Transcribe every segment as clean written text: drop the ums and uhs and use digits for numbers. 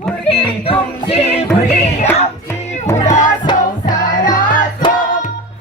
भुरगी तुमची भुरगी आमची पुढा संसाराचो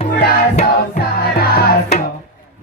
पुढा संसाराचो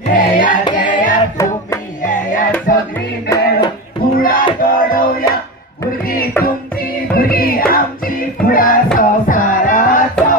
येया तुम्ही येया सगळी मिळून पुढा घडवूया भुरगी तुमची भुरगी आमची पुढा संसाराचो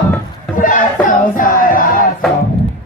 पुढा संसाराचो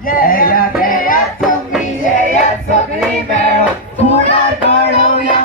येया तुम्ही येया सगळी मिळून पुढा घडवूया.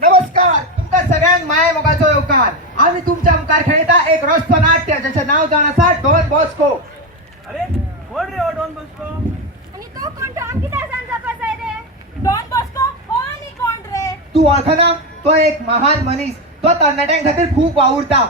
नमस्कार, तुमका सगळ्यांक माये मोगाचो येवकार. आम्ही तुमच्या मुखार खेळता एक रस्तो नाट्य ज्याचे नाव जावन आसा डॉन बॉस्को. अरे कोण रे हो डॉन बॉस्को? आणि तो कोण तो आमची काय सांगता जाय रे? डॉन बॉस्को हो आणि कोण रे? तू वळखना? तो एक महान मनीस. तो तरणाट्यां खातीर खूप वावुरता.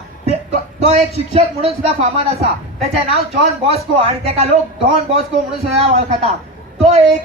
तो एक शिक्षक म्हणून सुद्धा फामाद असा. त्याचे नाव जॉन बॉस्को आणि त्याका लोक डॉन बॉस्को म्हणून सुद्धा वळखता. तो एक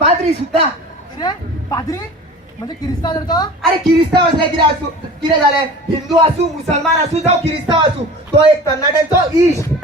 पाद्री सुद्धा. पाद्री म्हणजे किरिस्ताव तर तो? अरे किरिस्ताव असले कितें जाले? हिंदू असू मुसलमान असू जावं किरिस्ताव असू, तो एक तरणाट्यांचो इश्ट.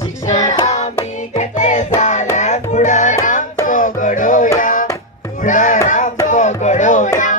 शिक्षण आम्ही घेतले जाल्यार फुडार आमचो घडोवया फुडार आमचो घडोवया.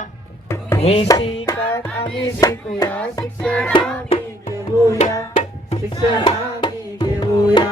तुम्ही शिकात आम्ही शिकूया शिक्षण आम्ही घेऊया शिक्षण आम्ही घेऊया.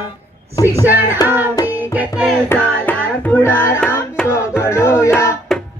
शिक्षण आम्ही घेतले जाल्यार फुडार आमचो घडोवया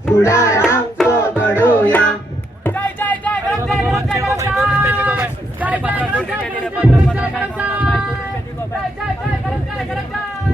फुडार आमचो घडोवया. जय जय जय गरम जय गरम जय गरम जय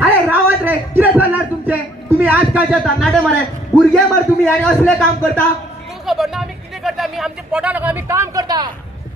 अरे रावत रे, कितें चल्लां तुमचे? तुम्ही आजकालचे तरणाटे मरे भुरगे मरे तुम्ही आणि असले काम करता. तुमका खबर ना आम्ही किती करता? आम्ही आमची पोटा लागून आम्ही काम करता.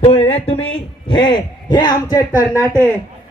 पळयले तुम्ही हे आमचे तरणाटे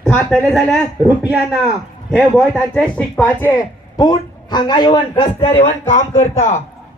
खातले जाल्यार रुपया ना. हे वय तांचे शिकपाचे, पूण हांगा येवन रस्त्यार येवन काम करता.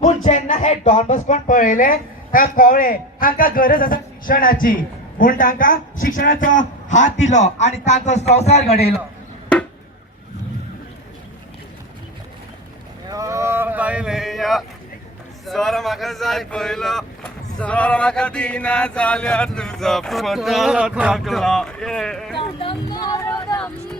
पूण जेन्ना हे डॉन बॉस्कोन पळयले त्या कळ्ळे हांकां गरज आसा शिक्षणाची, पूण तांकां शिक्षणाचो हात दिलो आणि तांचो संसार घडयलो. सर म्हाका जाय पयलो सर म्हाका दिना जाल्यार तुजो पोटालो टाकलो.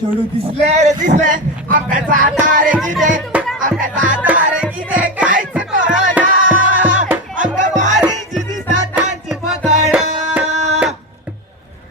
चेडू दिसले रे दिसले. आंब्याचा आता रे कितें आंब्याचा आता रे कितें कांयच कळना. आमकां बारीची दिसता तांची पकडा.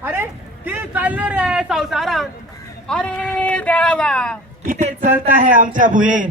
अरे किती चालले रे संसारान? अरे देवा, कितें चलता हे आमच्या भुयेर?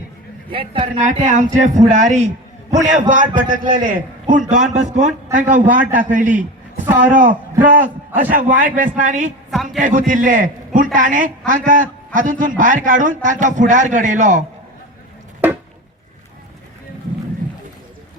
हे तरणाटे आमचे फुडारी, पूण हे वाट भटकलेले. पूण डॉन बॉस्कोन तांकां वाट दाखयली. सोरो ड्रग्स अशा वायट व्यसनांनी सामके गुंतिल्ले, पूण ताणें हांकां हातूंतसून भायर काडून तांचो फुडार घडयलो.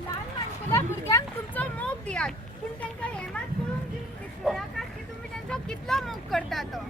लहान माणकुला भुरग्यांक तुमचो मोग दियात, पूण तांकां हें मात कळून दिसूं नाकात की तुमी तांचो कितलो मोग करता तो.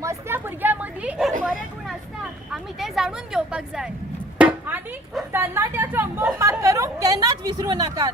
मस्त्या भुरग्यां मदीं एक बरे गुण आसतात, आमी ते जाणून घेवपाक जाय. आणि तरणाट्याचो मोग मात करूंक केन्नाच विसरूं नाकात.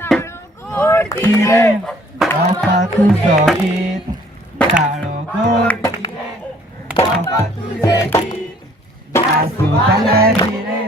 ताळो गोड दिले बापा तुझो गीत, ताळो गोड दिले बापा तुझे गीत. आसू भांगर दिले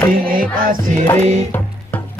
जिणेक आशिरी,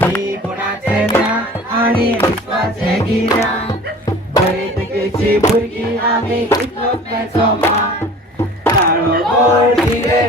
ही गुणाचे ज्ञान आणि विश्वाचे गिन्यान. बरे तरेची भुरगी आमी इतलोच मेळचो मान. ताळो गोड दिले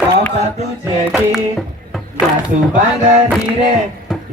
बापा तुझे गीत, आसू भांगर दिले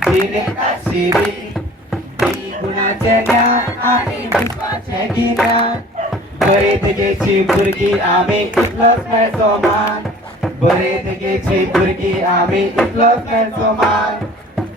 जिणेक आशिरी, ही गुणाचे ज्ञान आणि विश्वाचे गिन्यान. बरे तरेची भुरगी आमी इतलोच मेळचो मान. बरे तरेची भुरगी आमी इतलोच मेळचो मान.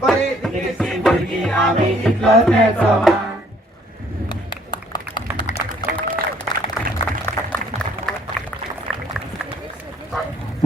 बरे तरेची भुरगी आमी इतलोच मेळचो मान.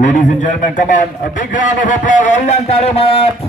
Ladies and gentlemen, come on, a big round of applause. All done, Taro Marat.